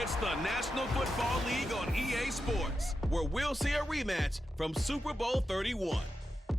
It's the National Football League on EA Sports, where we'll see a rematch from Super Bowl 31.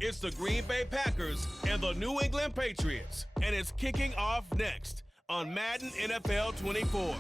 It's the Green Bay Packers and the New England Patriots, and it's kicking off next on Madden NFL 24.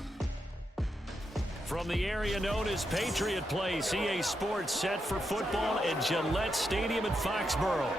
From the area known as Patriot Place, EA Sports set for football at Gillette Stadium in Foxborough.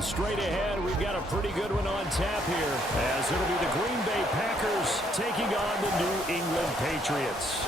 Straight ahead, we've got a pretty good one on tap here, as it'll be the Green Bay Packers taking on the New England Patriots.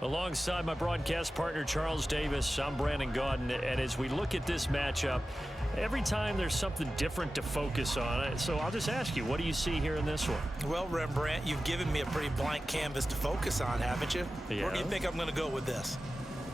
Alongside my broadcast partner, Charles Davis, I'm Brandon Gaudin, and as we look at this matchup, every time there's something different to focus on. So I'll just ask you, what do you see here in this one? Well, Rembrandt, you've given me a pretty blank canvas to focus on, haven't you? Yeah. Where do you think I'm going to go with this?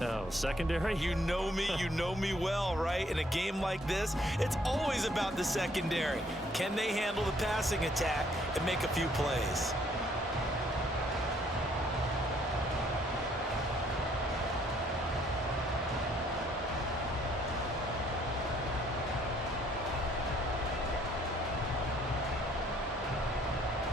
Oh, secondary? You know me well, right? In a game like this, it's always about the secondary. Can they handle the passing attack and make a few plays?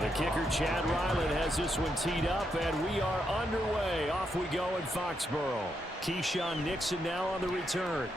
The kicker, Chad Ryland, has this one teed up, and we are underway. Off we go in Foxborough. Keyshawn Nixon now on the return.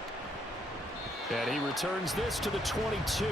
And he returns this to the 22.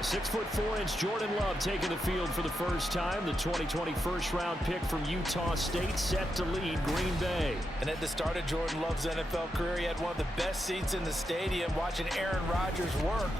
6'4" Jordan Love taking the field for the first time. The 2020 first-round pick from Utah State set to lead Green Bay. And at the start of Jordan Love's NFL career, he had one of the best seats in the stadium watching Aaron Rodgers work.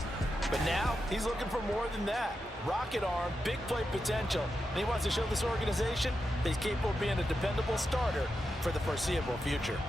But now he's looking for more than that. Rocket arm, big play potential. And he wants to show this organization that he's capable of being a dependable starter for the foreseeable future.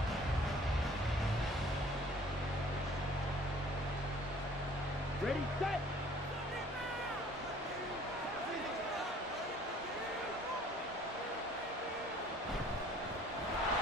Ready, set.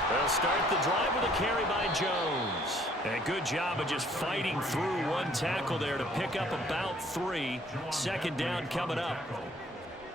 They'll start the drive with a carry by Jones. And a good job of just fighting through one tackle there to pick up about 3. Second down coming up.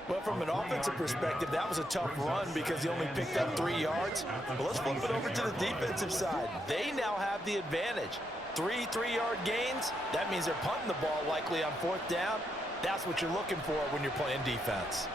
Well, from an offensive perspective, that was a tough run because he only picked up 3 yards. But let's flip it over to the defensive side. They now have the advantage. 3 3-yard gains, that means they're punting the ball likely on 4th down. That's what you're looking for when you're playing defense.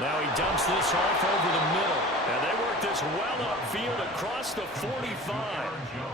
Now he dumps this off over the middle. And they work this well upfield across the 45.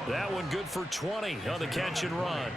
That one good for 20 on the catch and run.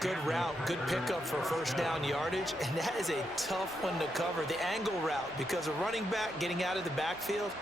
Good route, good pickup for first down yardage, and that is a tough one to cover. The angle route, because a running back getting out of the backfield,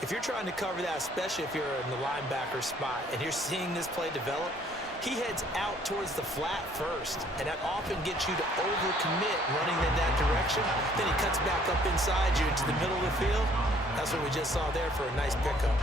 if you're trying to cover that, especially if you're in the linebacker spot and you're seeing this play develop, he heads out towards the flat first, and that often gets you to overcommit running in that direction. Then he cuts back up inside you into the middle of the field. That's what we just saw there for a nice pickup.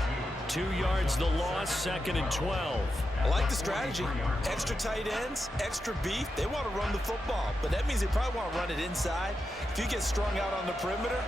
2 yards the loss, 2nd and 12. I like the strategy. Extra tight ends, extra beef. They want to run the football, but that means they probably want to run it inside. If you get strung out on the perimeter,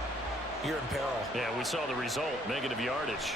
you're in peril. Yeah, we saw the result, negative yardage.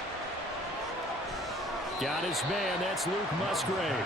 Got his man, that's Luke Musgrave.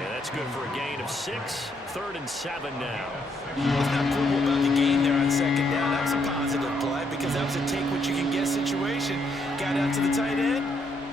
Yeah, that's good for a gain of 6. 3rd and 7 now. It's not cool about the gain there on 2nd down. That was a positive play because that was a take-what-you-can-get situation. Got out to the tight end.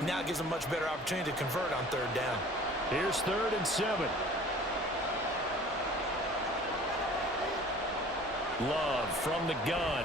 Now it gives them much better opportunity to convert on 3rd down. Here's 3rd and 7. Love from the gun.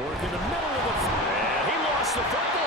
Working the middle of the field. And he lost the football.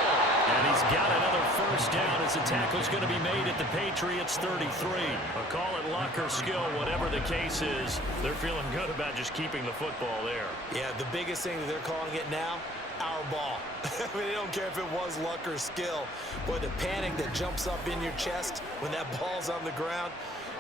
And he's got another first down as the tackle's going to be made at the Patriots 33. But call it luck or skill, whatever the case is, they're feeling good about just keeping the football there. Yeah, the biggest thing that they're calling it now, our ball. I mean, they don't care if it was luck or skill. Boy, the panic that jumps up in your chest when that ball's on the ground,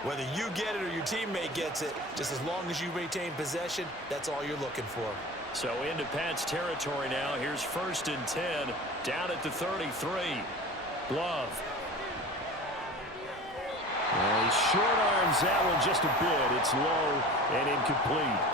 whether you get it or your teammate gets it, just as long as you retain possession, that's all you're looking for. So into Pat's territory now. Here's 1st and 10, down at the 33. Love. Well, he short arms that one just a bit. It's low and incomplete.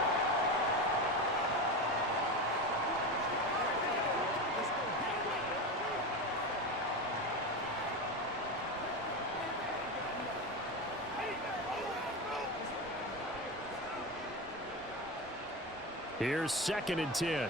Here's 2nd and 10.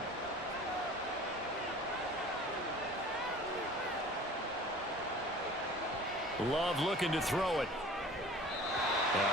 Love looking to throw it.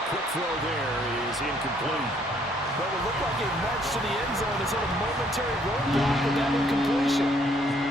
Quick throw there is incomplete. Well, it looked like a march to the end zone has hit a momentary roadblock with that incompletion.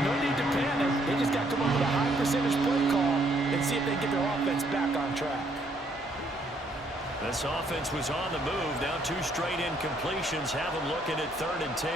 No need to panic. They just got to come up with a high percentage play call and see if they can get their offense back on track. This offense was on the move. Now 2 straight incompletions have them looking at 3rd and 10.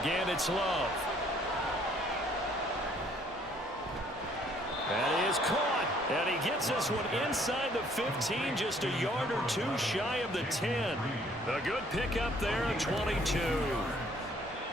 Again, it's Love. That is caught. And he gets this one inside the 15, just a yard or 2 shy of the 10. A good pickup there at 22.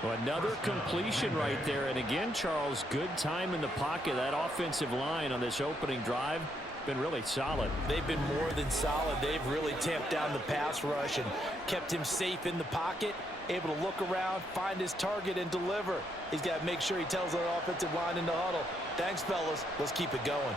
Another completion right there. And again, Charles, good time in the pocket. That offensive line on this opening drive been really solid. They've been more than solid. They've really tamped down the pass rush and kept him safe in the pocket, able to look around, find his target, and deliver. He's got to make sure he tells their offensive line in the huddle, thanks, fellas. Let's keep it going.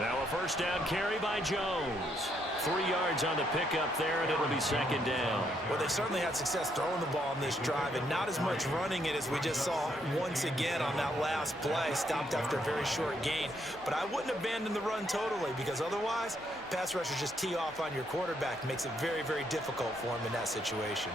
Now a 1st down carry by Jones. 3 yards on the pickup there, and it'll be 2nd down. Well, they certainly had success throwing the ball in this drive, and not as much running it as we just saw once again on that last play. Stopped after a very short gain. But I wouldn't abandon the run totally, because otherwise, pass rushers just tee off on your quarterback. Makes it very, very difficult for him in that situation.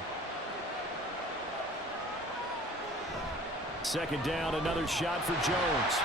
2nd down, another shot for Jones.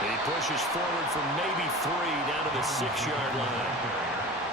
He pushes forward for maybe 3 down to the 6-yard line.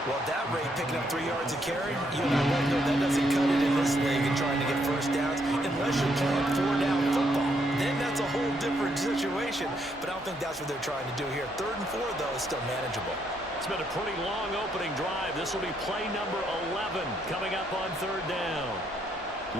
Well, at that rate, picking up 3 yards a carry, you and I both know that doesn't cut it in this league and trying to get 1st downs unless you're playing 4-down football. Then that's a whole different situation. But I don't think that's what they're trying to do here. 3rd and 4, though, is still manageable. It's been a pretty long opening drive. This will be play number 11 coming up on 3rd down.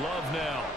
Love now.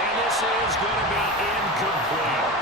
And this is going to be incomplete.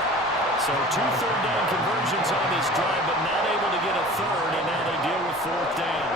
So 2 third-down conversions on this drive, but not able to get a 3rd, and now they deal with 4th down.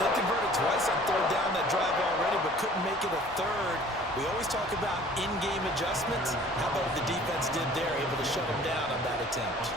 They converted twice on 3rd down that drive already, but couldn't make it a 3rd. We always talk about in-game adjustments. How about what the defense did there, able to shut them down on that attempt?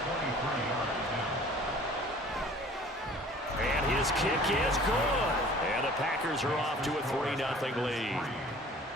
And his kick is good. And the Packers are off to a 3-0 lead.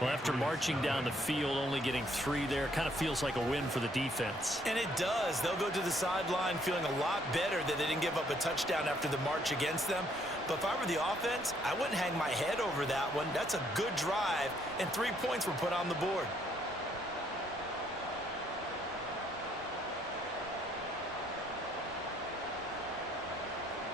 Well, after marching down the field, only getting 3 there, kind of feels like a win for the defense. And it does. They'll go to the sideline feeling a lot better that they didn't give up a touchdown after the march against them. But if I were the offense, I wouldn't hang my head over that one. That's a good drive, and 3 points were put on the board.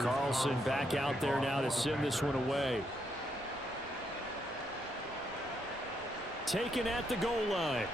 Carlson back out there now to send this one away. Taken at the goal line.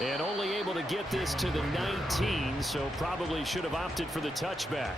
And only able to get this to the 19, so probably should have opted for the touchback.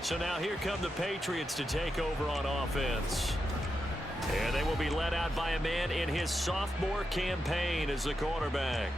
So now here come the Patriots to take over on offense. And they will be led out by a man in his sophomore campaign as the quarterback.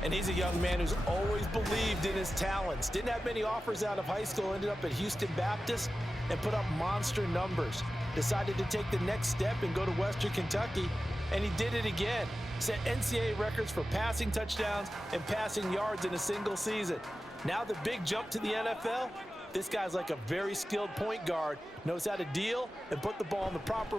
And he's a young man who's always believed in his talents. Didn't have many offers out of high school, ended up at Houston Baptist and put up monster numbers. Decided to take the next step and go to Western Kentucky, and he did it again. Set NCAA records for passing touchdowns and passing yards in a single season. Now the big jump to the NFL, this guy's like a very skilled point guard, knows how to deal and put the ball in the proper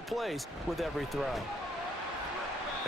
place with every throw.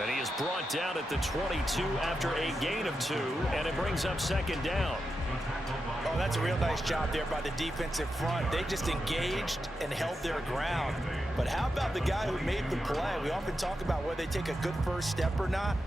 And he is brought down at the 22 after a gain of 2, and it brings up 2nd down. Oh, that's a real nice job there by the defensive front. They just engaged and held their ground. But how about the guy who made the play? We often talk about whether they take a good first step or not.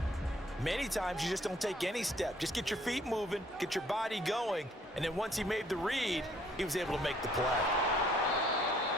Many times you just don't take any step. Just get your feet moving, get your body going, and then once he made the read, he was able to make the play.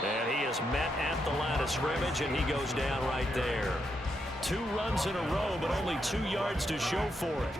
And he is met at the line of scrimmage, and he goes down right there. 2 runs in a row, but only 2 yards to show for it.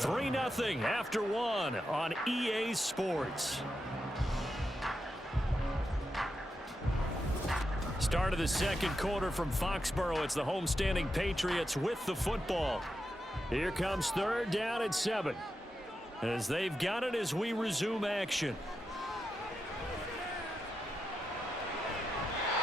3-0 after 1 on EA Sports. Start of the 2nd quarter from Foxborough. It's the homestanding Patriots with the football. Here comes 3rd down and 7. As they've got it as we resume action.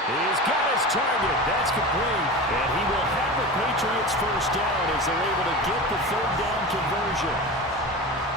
He's got his target. That's complete. And he will have Patriots first down as they're able to get the third down conversion.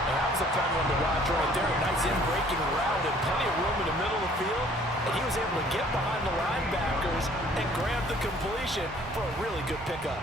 And that was a fun one to watch right there. A nice in-breaking route and plenty of room in the middle of the field. And he was able to get behind the linebackers and grab the completion for a really good pickup.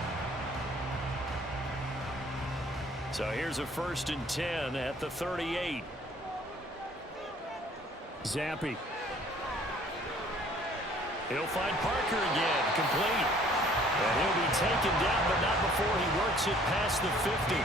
So here's a 1st and 10 at the 38. Zappi. He'll find Parker again, complete. And he'll be taken down, but not before he works it past the 50.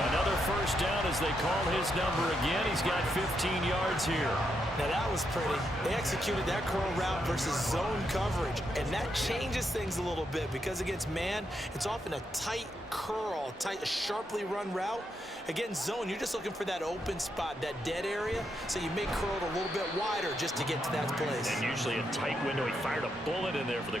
Another first down as they call his number again. He's got 15 yards here. Now that was pretty. They executed that curl route versus zone coverage, and that changes things a little bit because against man, it's often a tight curl, sharply run route. Against zone, you're just looking for that open spot, that dead area, so you may curl it a little bit wider just to get to that place. And usually a tight window. He fired a bullet in there for the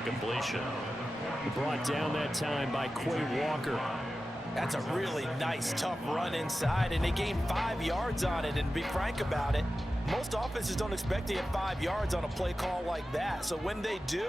completion. Brought down that time by Quay Walker. That's a really nice, tough run inside, and they gained 5 yards on it. And to be frank about it, most offenses don't expect to get 5 yards on a play call like that. So when they do,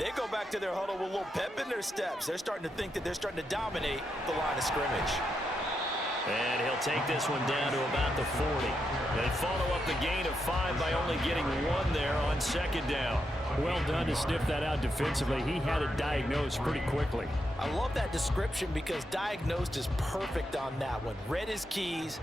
they go back to their huddle with a little pep in their steps. They're starting to think that they're starting to dominate the line of scrimmage. And he'll take this one down to about the 40. They follow up the gain of 5 by only getting 1 there on 2nd down. Well done to sniff that out defensively. He had it diagnosed pretty quickly. I love that description because diagnosed is perfect on that one. Read his keys,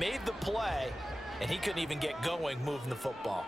made the play, and he couldn't even get going moving the football.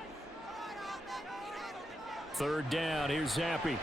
3rd down. Here's Zappi.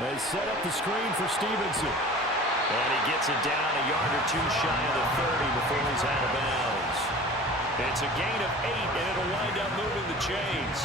They set up the screen for Stevenson. And he gets it down a yard or 2 shy of the 30 before he's out of bounds. It's a gain of 8, and it'll wind up moving the chains.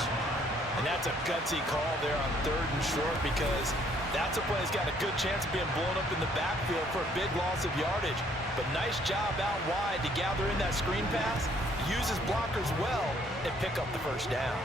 And that's a gutsy call there on 3rd and short because that's a play that's got a good chance of being blown up in the backfield for a big loss of yardage. But nice job out wide to gather in that screen pass, use his blockers well, and pick up the first down.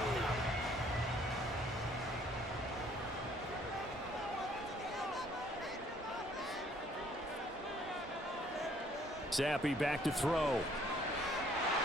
Zappi back to throw.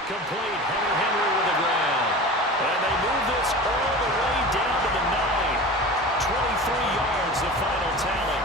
Complete. Hunter Henry with the ground. And they move this all the way down to the 9. 23 yards, the final tally.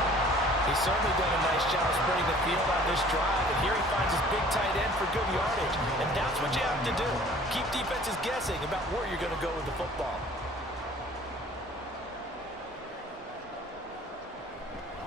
He's certainly done a nice job spreading the field on this drive. And here he finds his big tight end for good yardage. And that's what you have to do. Keep defenses guessing about where you're going to go with the football.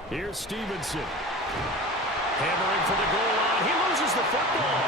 Here's Stevenson. Hammering for the goal line. He loses the football.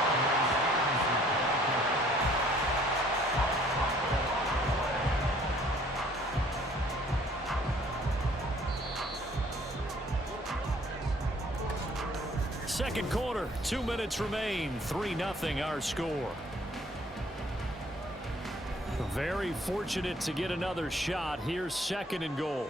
Second quarter, 2 minutes remain. 3-0 our score. Very fortunate to get another shot. Here's 2nd and goal.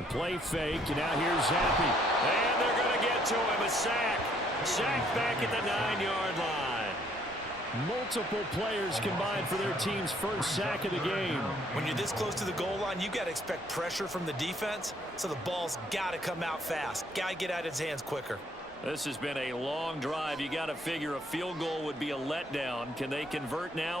Play fake, and now here's Zappi. And they're going to get to him. A sack. Sack back at the 9-yard line. Multiple players combined for their team's first sack of the game. When you're this close to the goal line, you've got to expect pressure from the defense, so the ball's got to come out fast. Got to get out of his hands quicker. This has been a long drive. You got to figure a field goal would be a letdown. Can they convert now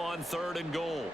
on 3rd and goal?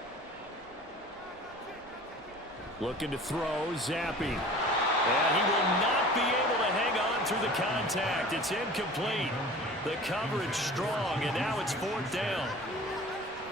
Looking to throw, Zappi. And he will not be able to hang on through the contact. It's incomplete. The coverage strong, and now it's 4th down.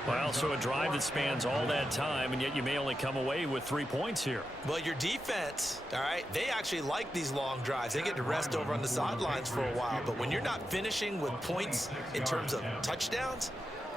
Well, so a drive that spans all that time, and yet you may only come away with 3 points here. Well, your defense, all right, they actually like these long drives. They get to rest over on the sidelines for a while. But when you're not finishing with points in terms of touchdowns,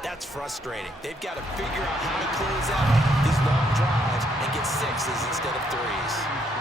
that's frustrating. They've got to figure out how to close out these long drives and get 6s instead of 3s.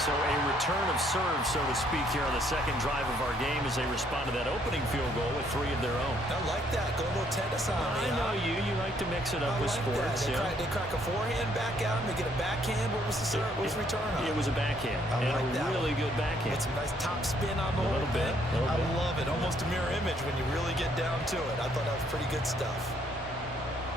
So a return of serve, so to speak, here on the second drive of our game as they respond to that opening field goal with 3 of their own. I like that. Go a little tennis on me. I know you. You like to mix it up with sports. They crack a forehand back out, and they get a backhand. What was the serve? What was the return on? It was a backhand. I like and a really good backhand. Get some nice top spin on the whole bit. I love it. Almost a mirror image when you really get down to it. I thought that was pretty good stuff.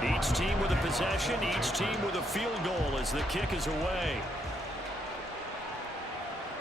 Each team with a possession, each team with a field goal as the kick is away.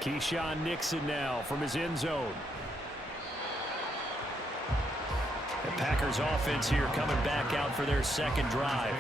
Keyshawn Nixon now from his end zone. Packers offense here coming back out for their second drive.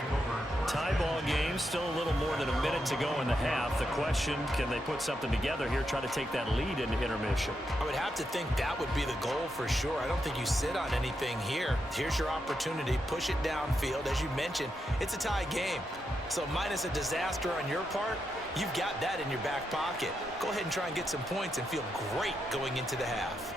Tie ball game, still a little more than a minute to go in the half. The question, can they put something together here, try to take that lead into intermission? I would have to think that would be the goal for sure. I don't think you sit on anything here. Here's your opportunity. Push it downfield. As you mentioned, it's a tie game. So minus a disaster on your part, you've got that in your back pocket. Go ahead and try and get some points and feel great going into the half.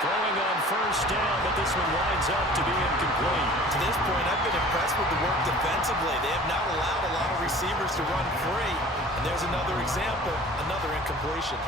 Throwing on first down, but this one winds up to be incomplete. To this point, I've been impressed with the work defensively. They have not allowed a lot of receivers to run free. And there's another example, another incompletion.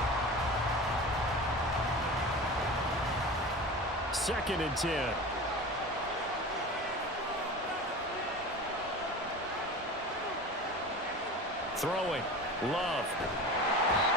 2nd and 10. Throwing. Love.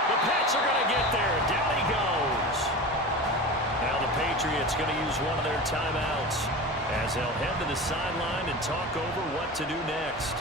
The Pats are going to get there. Down he goes. Now the Patriots going to use one of their timeouts as they'll head to the sideline and talk over what to do next.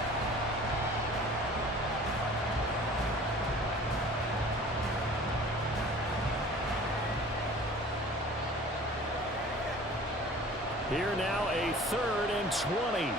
Here now a 3rd and 20.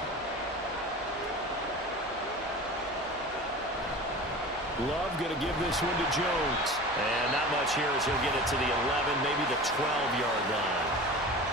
Love going to give this one to Jones. And not much here as he'll get it to the 11, maybe the 12-yard line.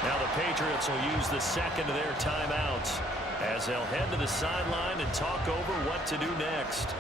Now the Patriots will use the second of their timeouts as they'll head to the sideline and talk over what to do next.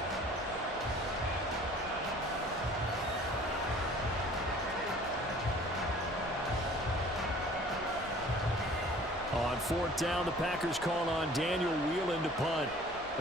On 4th down, the Packers call on Daniel Whelan to punt.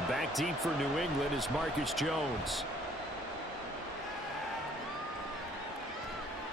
Back deep for New England is Marcus Jones.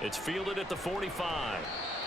It's fielded at the 45.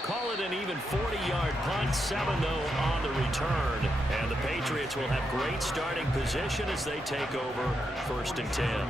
Call it an even 40-yard punt, 7 though on the return. And the Patriots will have great starting position as they take over 1st and 10.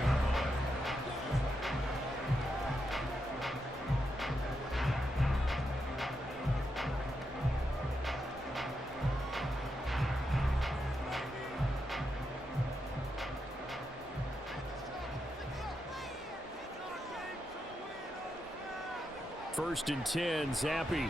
First and 10, Zappi.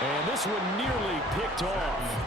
And this one nearly picked off.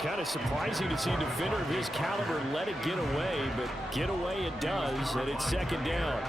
Kind of surprising to see a defender of his caliber let it get away, but get away it does, and it's 2nd down.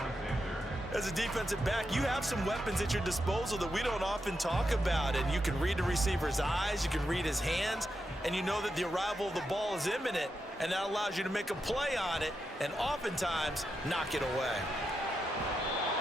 As a defensive back, you have some weapons at your disposal that we don't often talk about, and you can read the receiver's eyes, you can read his hands, and you know that the arrival of the ball is imminent, and that allows you to make a play on it and oftentimes knock it away.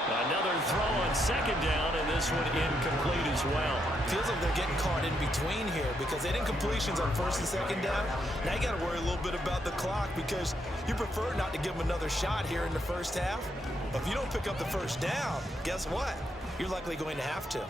Another throw on 2nd down, and this one incomplete as well. Feels like they're getting caught in between here because they didn't completions on 1st and 2nd down. Now you got to worry a little bit about the clock because you prefer not to give them another shot here in the first half. But if you don't pick up the first down, guess what? You're likely going to have to.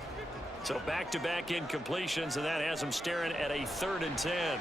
So back-to-back incompletions, and that has them staring at a 3rd and 10.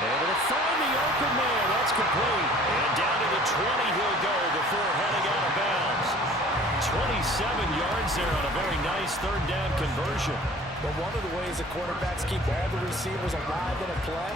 Able to find the open man. That's complete. And down to the 20 he'll go before heading out of bounds. 27 yards there on a very nice 3rd down conversion. But one of the ways the quarterbacks keep all the receivers alive in a play,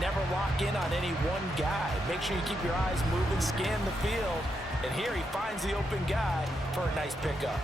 never lock in on any one guy. Make sure you keep your eyes moving, scan the field. And here he finds the open guy for a nice pickup.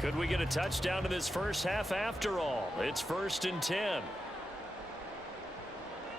Could we get a touchdown to this first half after all? It's 1st and 10.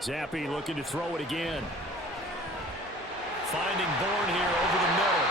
Zappi looking to throw it again. Finding Bourne here over the middle.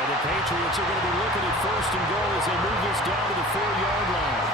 And the Patriots are going to be looking at 1st and goal as they move this down to the 4-yard line.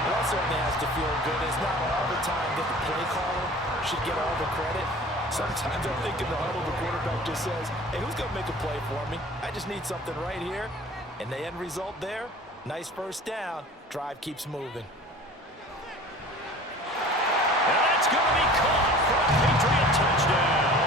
Well, that certainly has to feel good. It's not all the time that the play caller should get all the credit. Sometimes I think in the huddle, the quarterback just says, hey, who's going to make a play for me? I just need something right here. And the end result there, nice 1st down. Drive keeps moving. And that's going to be caught for a Patriot touchdown.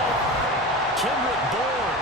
Kendrick Bourne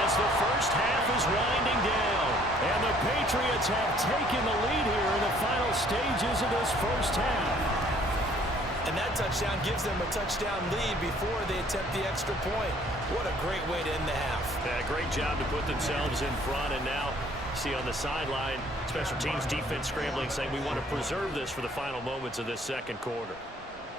as the first half is winding down. And the Patriots have taken the lead here in the final stages of this first half. And that touchdown gives them a touchdown lead before they attempt the extra point. What a great way to end the half. Yeah, great job to put themselves in front, and now see on the sideline, special teams defense scrambling, saying we want to preserve this for the final moments of this 2nd quarter.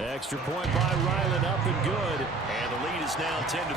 Extra point by Ryland, up and good. And the lead is now 10-3.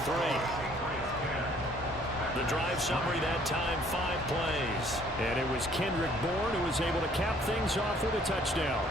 The drive summary that time, 5 plays. And it was Kendrick Bourne who was able to cap things off with a touchdown.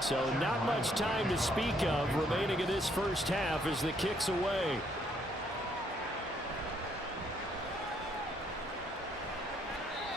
So not much time to speak of remaining in this first half as the kick's away.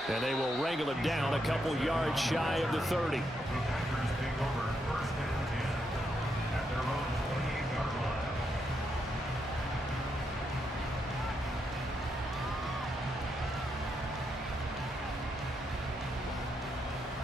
And they will wrangle it down a couple yards shy of the 30.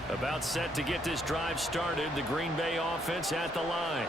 About set to get this drive started, the Green Bay offense at the line.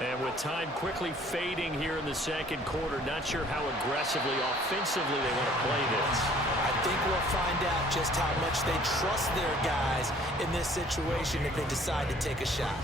And with time quickly fading here in the second quarter, not sure how aggressively, offensively they want to play this. I think we'll find out just how much they trust their guys in this situation if they decide to take a shot.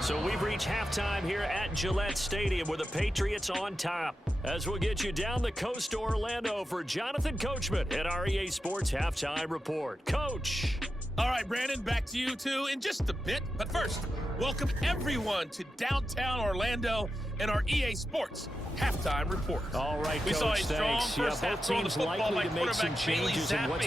So we've reached halftime here at Gillette Stadium with the Patriots on top. As we'll get you down the coast to Orlando for Jonathan Coachman at our EA Sports Halftime Report. Coach. All right, Brandon, back to you two in just a bit. But first, welcome everyone to downtown Orlando and our EA Sports Halftime Report. All right, we Coach, saw a strong thanks. first half Both teams likely to make some changes in what's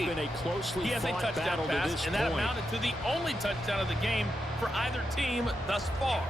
been a closely fought battle to this point. And that amounted to the only touchdown of the game for either team thus far.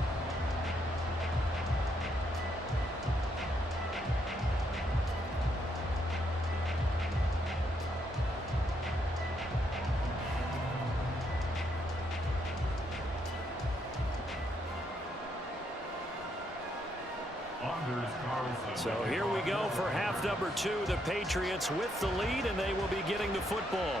So here we go for half number 2. The Patriots with the lead, and they will be getting the football.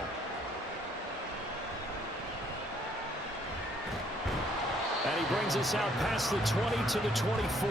And he brings us out past the 20 to the 24.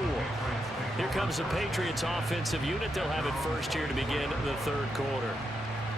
Here comes the Patriots offensive unit. They'll have it first here to begin the third quarter.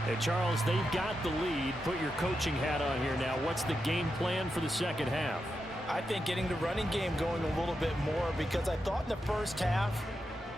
Hey, Charles, they've got the lead. Put your coaching hat on here now. What's the game plan for the second half? I think getting the running game going a little bit more, because I thought in the first half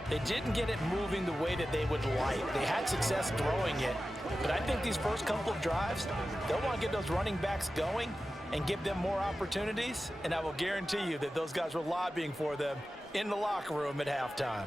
they didn't get it moving the way that they would like. They had success throwing it, but I think these first couple of drives, they'll want to get those running backs going and give them more opportunities, and I will guarantee you that those guys were lobbying for them in the locker room at halftime.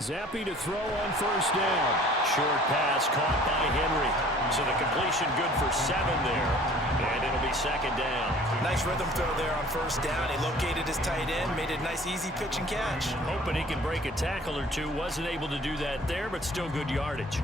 Zappy to throw on first down. Short pass caught by Henry. So the completion good for 7 there. And it'll be second down. Nice rhythm throw there on first down. He located his tight end, made it a nice easy pitch and catch. Hoping he can break a tackle or two. Wasn't able to do that there, but still good yardage.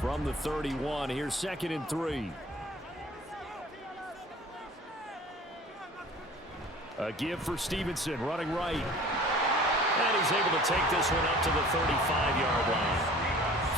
From the 31, here's 2nd and 3. A give for Stevenson, running right. And he's able to take this one up to the 35-yard line.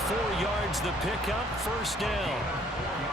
4 yards the pickup, first down.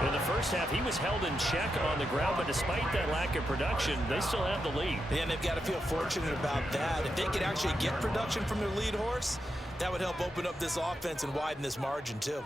In the first half, he was held in check on the ground, but despite that lack of production, they still have the lead. Yeah, and they've got to feel fortunate about that. If they could actually get production from their lead horse, that would help open up this offense and widen this margin, too.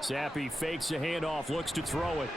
Zappy fakes a handoff, looks to throw it.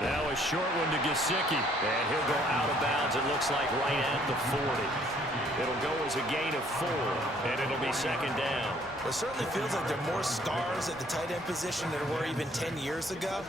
Now a short one to Gesicki, and he'll go out of bounds, it looks like right at the 40. It'll go as a gain of 4, and it'll be second down. It certainly feels like there are more stars at the tight end position than there were even 10 years ago.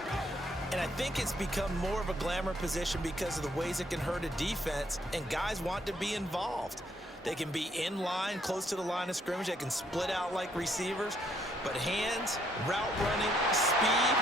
And I think it's become more of a glamour position because of the ways it can hurt a defense, and guys want to be involved. They can be in line, close to the line of scrimmage. They can split out like receivers. But hands, route running, speed,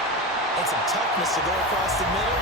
and some toughness to go across the middle,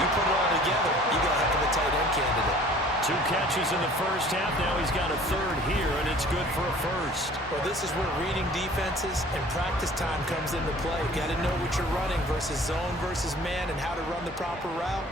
you put it all together, you got a heck of a tight end candidate. 2 catches in the first half. Now he's got a 3rd here, and it's good for a first. Well, this is where reading defenses and practice time comes into play. You got to know what you're running versus zone versus man and how to run the proper route.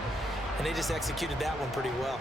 And they just executed that one pretty well.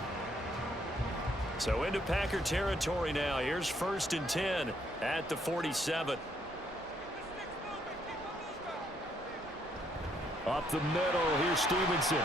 So into Packer territory now. Here's 1st and 10 at the 47. Up the middle, here's Stevenson.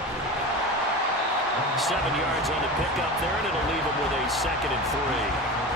7 yards on the pickup there, and it'll leave him with a 2nd and 3.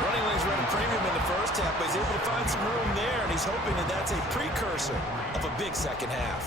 Running lanes ran a premium in the first half, but he's able to find some room there, and he's hoping that that's a precursor of a big second half.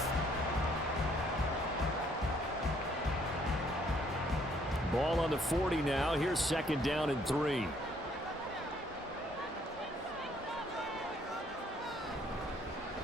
Ball on the 40 now. Here's 2nd down and 3.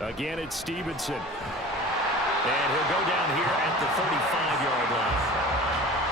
Again, it's Stevenson. And he'll go down here at the 35-yard line.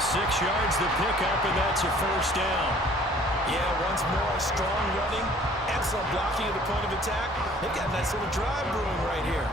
6 yards the pickup, and that's a 1st down. Yeah, once more, strong running, excellent blocking at the point of attack. They've got a nice little drive brewing right here.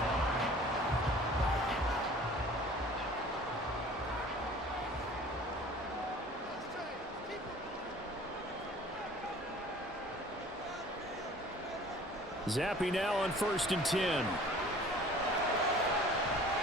Zappy now on 1st and 10.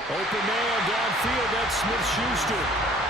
Open man downfield, that's Smith-Schuster.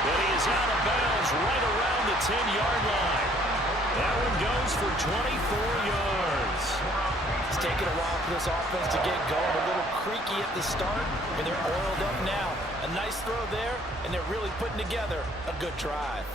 But he is out of bounds right around the 10-yard line. That one goes for 24 yards. It's taken a while for this offense to get going. A little creaky at the start, and they're oiled up now. A nice throw there, and they're really putting together a good drive.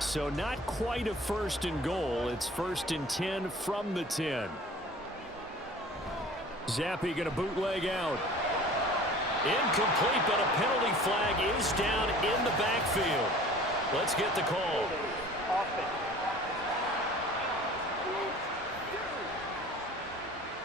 So not quite a 1st and goal. It's 1st and 10 from the 10. Zappy going to bootleg out. Incomplete, but a penalty flag is down in the backfield. Let's get the call.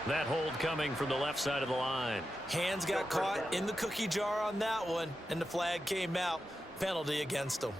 That hold coming from the left side of the line. Hands got caught in the cookie jar on that one, and the flag came out. Penalty against them.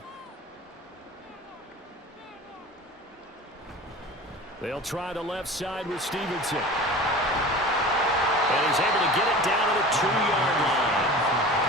They'll try the left side with Stevenson. And he's able to get it down to the 2-yard line.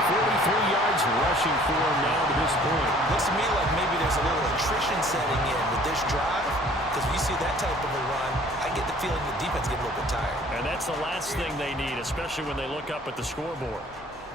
43 yards rushing for him now to this point. Looks to me like maybe there's a little attrition setting in with this drive, because when you see that type of a run, I get the feeling the defense gets a little bit tired. And that's the last thing they need, especially when they look up at the scoreboard.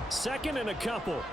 2nd and a couple.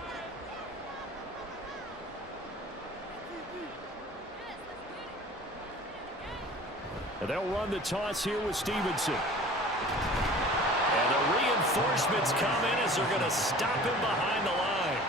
And they'll run the toss here with Stevenson. And the reinforcements come in as they're going to stop him behind the line.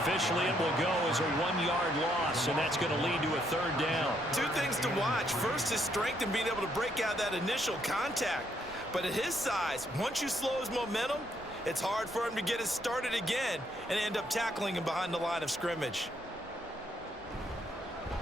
Officially, it will go as a 1-yard loss, and that's going to lead to a 3rd down. 2 things to watch. First, his strength in being able to break out that initial contact. But at his size, once you slow his momentum, it's hard for him to get it started again and end up tackling him behind the line of scrimmage.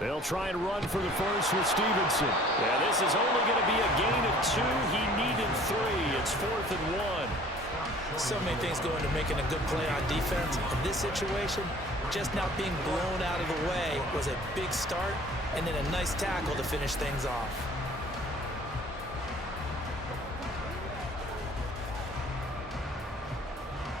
They'll try and run for the 1st with Stevenson. Yeah, this is only going to be a gain of 2. He needed 3. It's 4th and 1. So many things go into making a good play on defense. In this situation, just not being blown out of the way was a big start, and then a nice tackle to finish things off.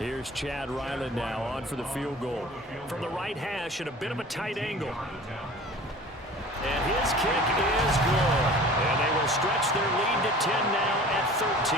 Here's Chad Ryland now on for the field goal. From the right hash at a bit of a tight angle. And his kick is good. And they will stretch their lead to 10 now at 13-3.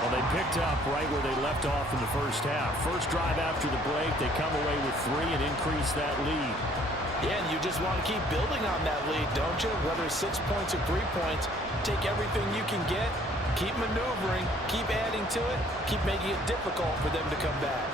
Well, they picked up right where they left off in the first half. First drive after the break, they come away with 3 and increase that lead. Yeah, and you just want to keep building on that lead, don't you? Whether it's 6 points or 3 points, take everything you can get. Keep maneuvering, keep adding to it, keep making it difficult for them to come back.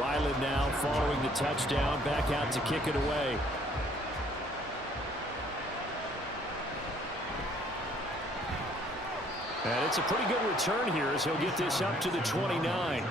Ryland now following the touchdown, back out to kick it away. And it's a pretty good return here as he'll get this up to the 29.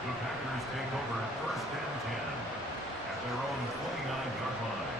The Packers take over 1st and 10 at their own 29-yard line.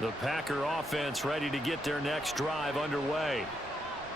The Packer offense ready to get their next drive underway.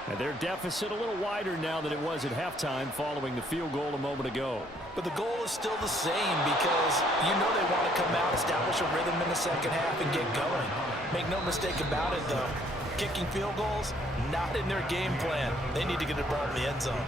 And their deficit a little wider now than it was at halftime following the field goal a moment ago. But the goal is still the same because you know they want to come out, establish a rhythm in the second half, and get going. Make no mistake about it, though. Kicking field goals, not in their game plan. They need to get the ball in the end zone.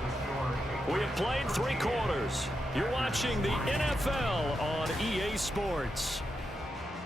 We have played 3 quarters. You're watching the NFL on EA Sports.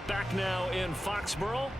Back now in Foxborough.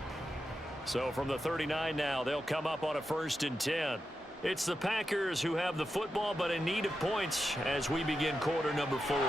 So from the 39 now, they'll come up on a 1st and 10. It's the Packers who have the football, but in need of points as we begin quarter number 4. The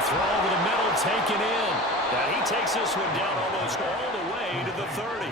throw over the middle, taken in. And he takes this one down almost all the way to the 30.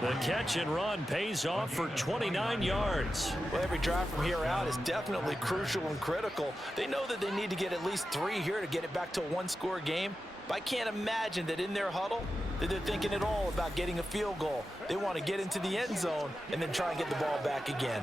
The catch and run pays off for 29 yards. Well, every drive from here out is definitely crucial and critical. They know that they need to get at least 3 here to get it back to a one-score game. But I can't imagine that in their huddle that they're thinking at all about getting a field goal. They want to get into the end zone and then try and get the ball back again.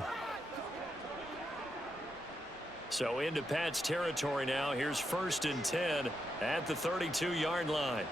So into Pat's territory now. Here's 1st and 10 at the 32-yard line.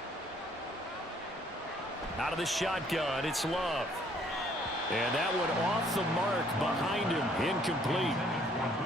Out of the shotgun, it's Love. And that one off the mark behind him, incomplete.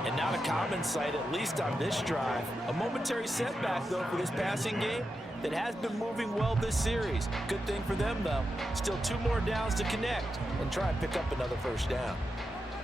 And not a common sight, at least on this drive. A momentary setback, though, for this passing game that has been moving well this series. Good thing for them, though. Still 2 more downs to connect and try and pick up another first down.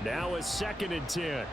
Now a 2nd and 10.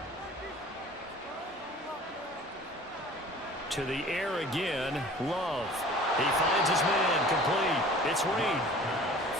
To the air again, Love. He finds his man, complete. It's Reed.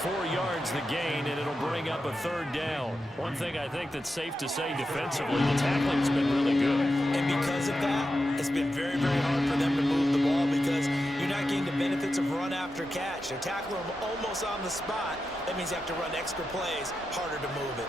4 yards the gain, and it'll bring up a 3rd down. One thing I think that's safe to say defensively, the tackling's been really good. And because of that, it's been very, very hard for them to move the ball because you're not getting the benefits of run after catch. They're tackling them almost on the spot. That means you have to run extra plays, harder to move it.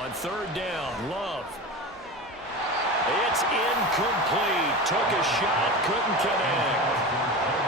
On 3rd down, Love. It's incomplete. Took a shot, couldn't connect.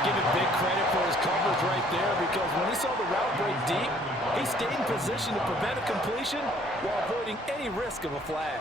Give him big credit for his coverage right there because when he saw the route break deep, he stayed in position to prevent a completion while avoiding any risk of a flag.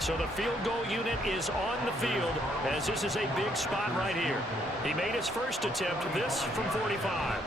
So the field goal unit is on the field as this is a big spot right here. He made his first attempt, this from 45.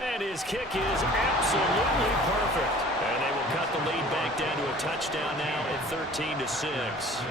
And his kick is absolutely perfect. And they will cut the lead back down to a touchdown now at 13-6.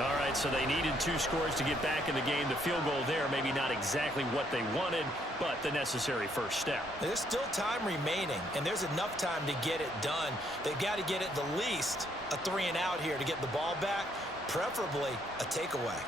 All right, so they needed 2 scores to get back in the game. The field goal there, maybe not exactly what they wanted, but the necessary first step. There's still time remaining, and there's enough time to get it done. They've got to get at the least a 3 and out here to get the ball back, preferably a takeaway.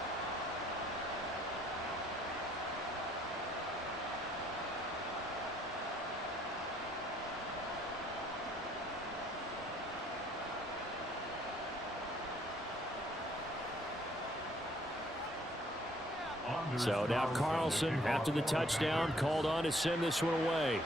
So now Carlson, after the touchdown, called on to send this one away.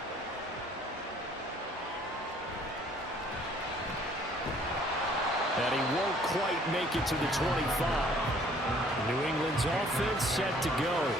And he won't quite make it to the 25. New England's offense set to go.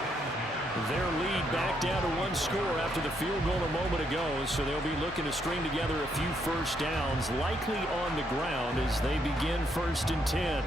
Their lead back down to 1 score after the field goal a moment ago, so they'll be looking to string together a few first downs, likely on the ground as they begin 1st and 10.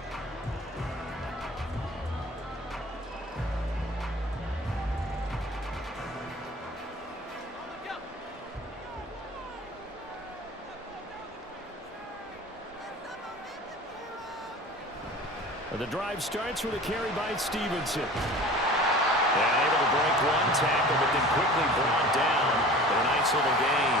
The drive starts with a carry by Stevenson. And able to break 1 tackle, but then quickly brought down for a nice little gain.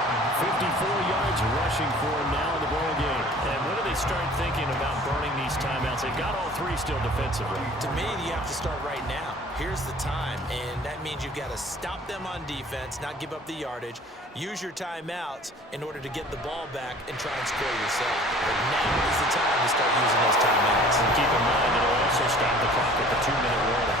54 yards rushing for him now in the ball game. And when do they start thinking about burning these timeouts? They've got all 3 still defensively. To me, you have to start right now. Here's the time, and that means you've got to stop them on defense, not give up the yardage, use your timeouts in order to get the ball back and try and score yourself. But now is the time to start using those timeouts. And keep in mind, it'll also stop the clock at the 2-minute warning.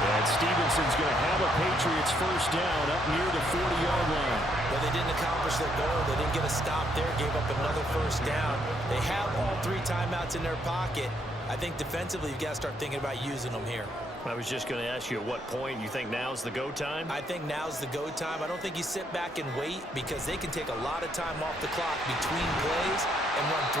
And Stevenson's going to have a Patriots first down up near the 40-yard line. Well, they didn't accomplish their goal. They didn't get a stop there, gave up another first down. They have all 3 timeouts in their pocket. I think defensively, you've got to start thinking about using them here. I was just going to ask you at what point you think now's the go time? I think now's the go time. I don't think you sit back and wait because they can take a lot of time off the clock between plays and run 3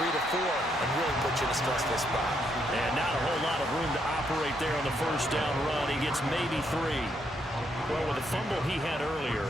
to 4 and really put you in a stressful spot. And not a whole lot of room to operate there on the first down run. He gets maybe 3. Well, with the fumble he had earlier,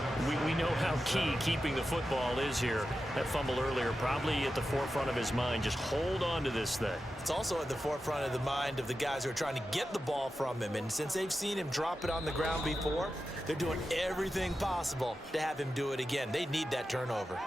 we know how key keeping the football is here. That fumble earlier probably at the forefront of his mind. Just hold on to this thing. It's also at the forefront of the mind of the guys who are trying to get the ball from him. And since they've seen him drop it on the ground before, they're doing everything possible to have him do it again. They need that turnover.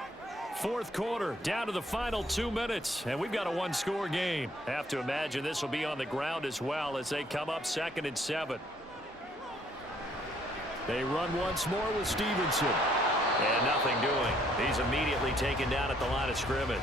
4th quarter, down to the final 2 minutes, and we've got a 1-score game. Have to imagine this will be on the ground as well as they come up 2nd and 7. They run once more with Stevenson. And nothing doing. He's immediately taken down at the line of scrimmage.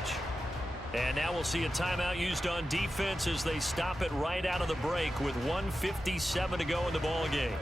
And now we'll see a timeout used on defense as they stop it right out of the break with 1:57 to go in the ball game.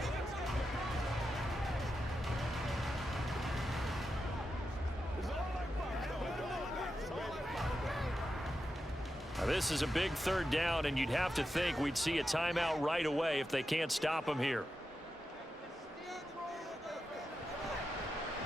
Now this is a big third down, and you'd have to think we'd see a timeout right away if they can't stop him here.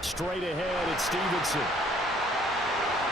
Straight ahead, it's Stevenson.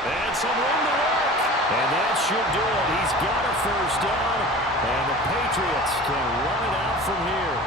And some room to work. And that should do it. He's got a first down, and the Patriots can run it out from here.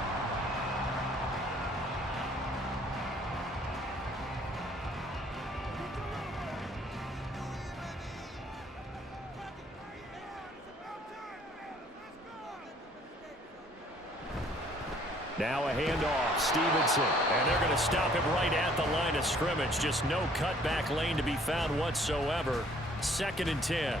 Now a handoff, Stevenson, and they're going to stop him right at the line of scrimmage. Just no cutback lane to be found whatsoever. 2nd and 10.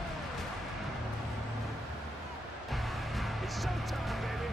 It's showtime, baby.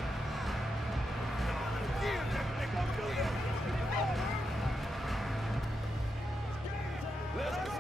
Let's go.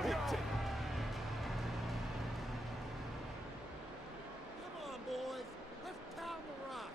Come on, boys. Let's pound the rock.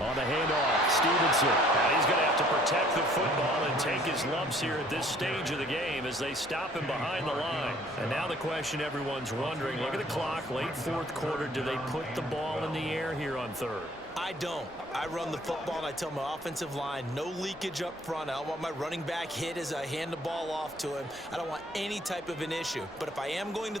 On the handoff, Stevenson. And he's going to have to protect the football and take his lumps here at this stage of the game as they stop him behind the line. And now the question everyone's wondering, look at the clock, late 4th quarter. Do they put the ball in the air here on 3rd? I don't. I run the football, and I tell my offensive line, no leakage up front. I don't want my running back hit as I hand the ball off to him. I don't want any type of an issue. But if I am going to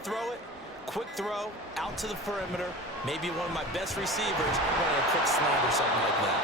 throw it, quick throw, out to the perimeter, maybe one of my best receivers running a quick slant or something like that.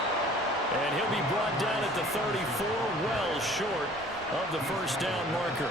And he'll be brought down at the 34, well short of the first down marker.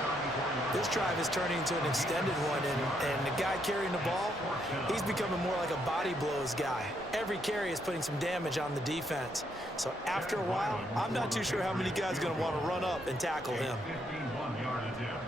This drive is turning into an extended one, and the guy carrying the ball, he's becoming more like a body blows guy. Every carry is putting some damage on the defense. So after a while, I'm not too sure how many guys are going to want to run up and tackle him. 51-yard attempt.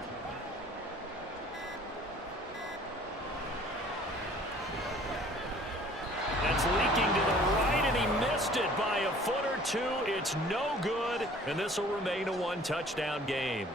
That's leaking to the right, and he missed it by a foot or two. It's no good, and this will remain a 1-touchdown game.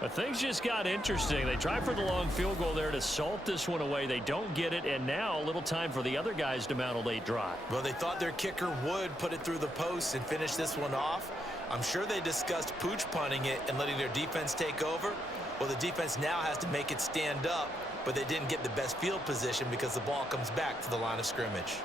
But things just got interesting. They tried for the long field goal there to salt this one away. They don't get it, and now a little time for the other guys to mount a late drive. Well, they thought their kicker would put it through the post and finish this one off. I'm sure they discussed pooch punting it and letting their defense take over. Well, the defense now has to make it stand up, but they didn't get the best field position because the ball comes back to the line of scrimmage.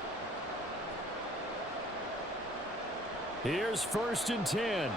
Here's 1st and 10.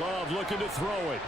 Love looking to throw it.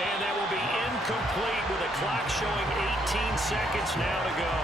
And that will be incomplete with a clock showing 18 seconds now to go.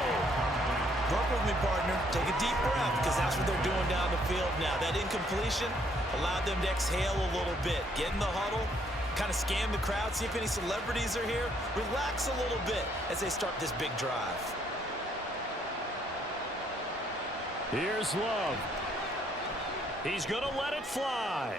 Work with me, partner. Take a deep breath, because that's what they're doing down the field now. That incompletion allowed them to exhale a little bit. Get in the huddle, kind of scan the crowd, see if any celebrities are here. Relax a little bit as they start this big drive. Here's Love. He's going to let it fly.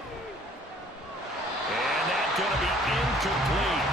And that's going to be incomplete.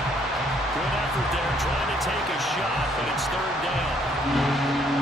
Good effort there trying to take a shot, but it's 3rd down.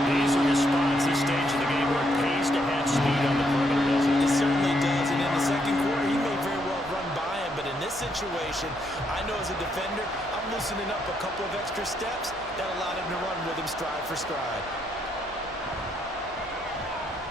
These are the spots this stage of the game where it pays to have speed on the perimeter, doesn't it? It certainly does, and in the 2nd quarter, he may very well run by him, but in this situation, I know as a defender, I'm loosening up a couple of extra steps that allowed him to run with him stride for stride.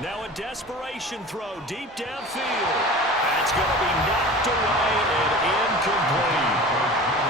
Now a desperation throw deep downfield. That's going to be knocked away and incomplete.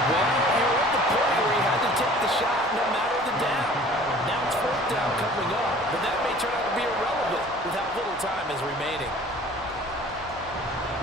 Well, you're at the point where he had to take the shot no matter the down. Now it's 4th down coming up, but that may turn out to be irrelevant with how little time is remaining.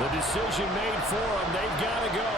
The decision made for them. They've got to go.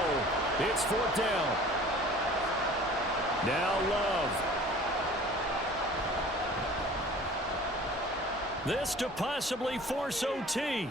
It's 4th down. Now Love. This to possibly force OT. And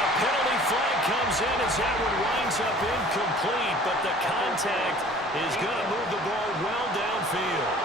a penalty flag comes in as that one winds up incomplete, but the contact is going to move the ball well downfield.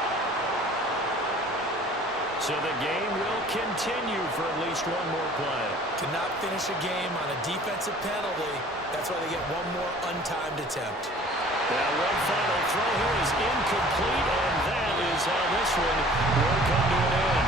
So the game will continue for at least one more play. To not finish a game on a defensive penalty, that's why they get one more untimed attempt. That one final throw here is incomplete, and that is how this one will come to an end.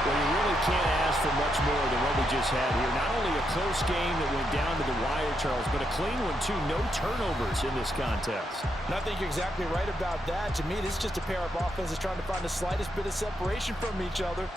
Well, you really can't ask for much more than what we just had here. Not only a close game that went down to the wire, Charles, but a clean one, too. No turnovers in this contest. And I think you're exactly right about that. To me, this is just a pair of offenses trying to find the slightest bit of separation from each other,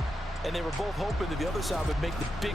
and they were both hoping that the other side would make the big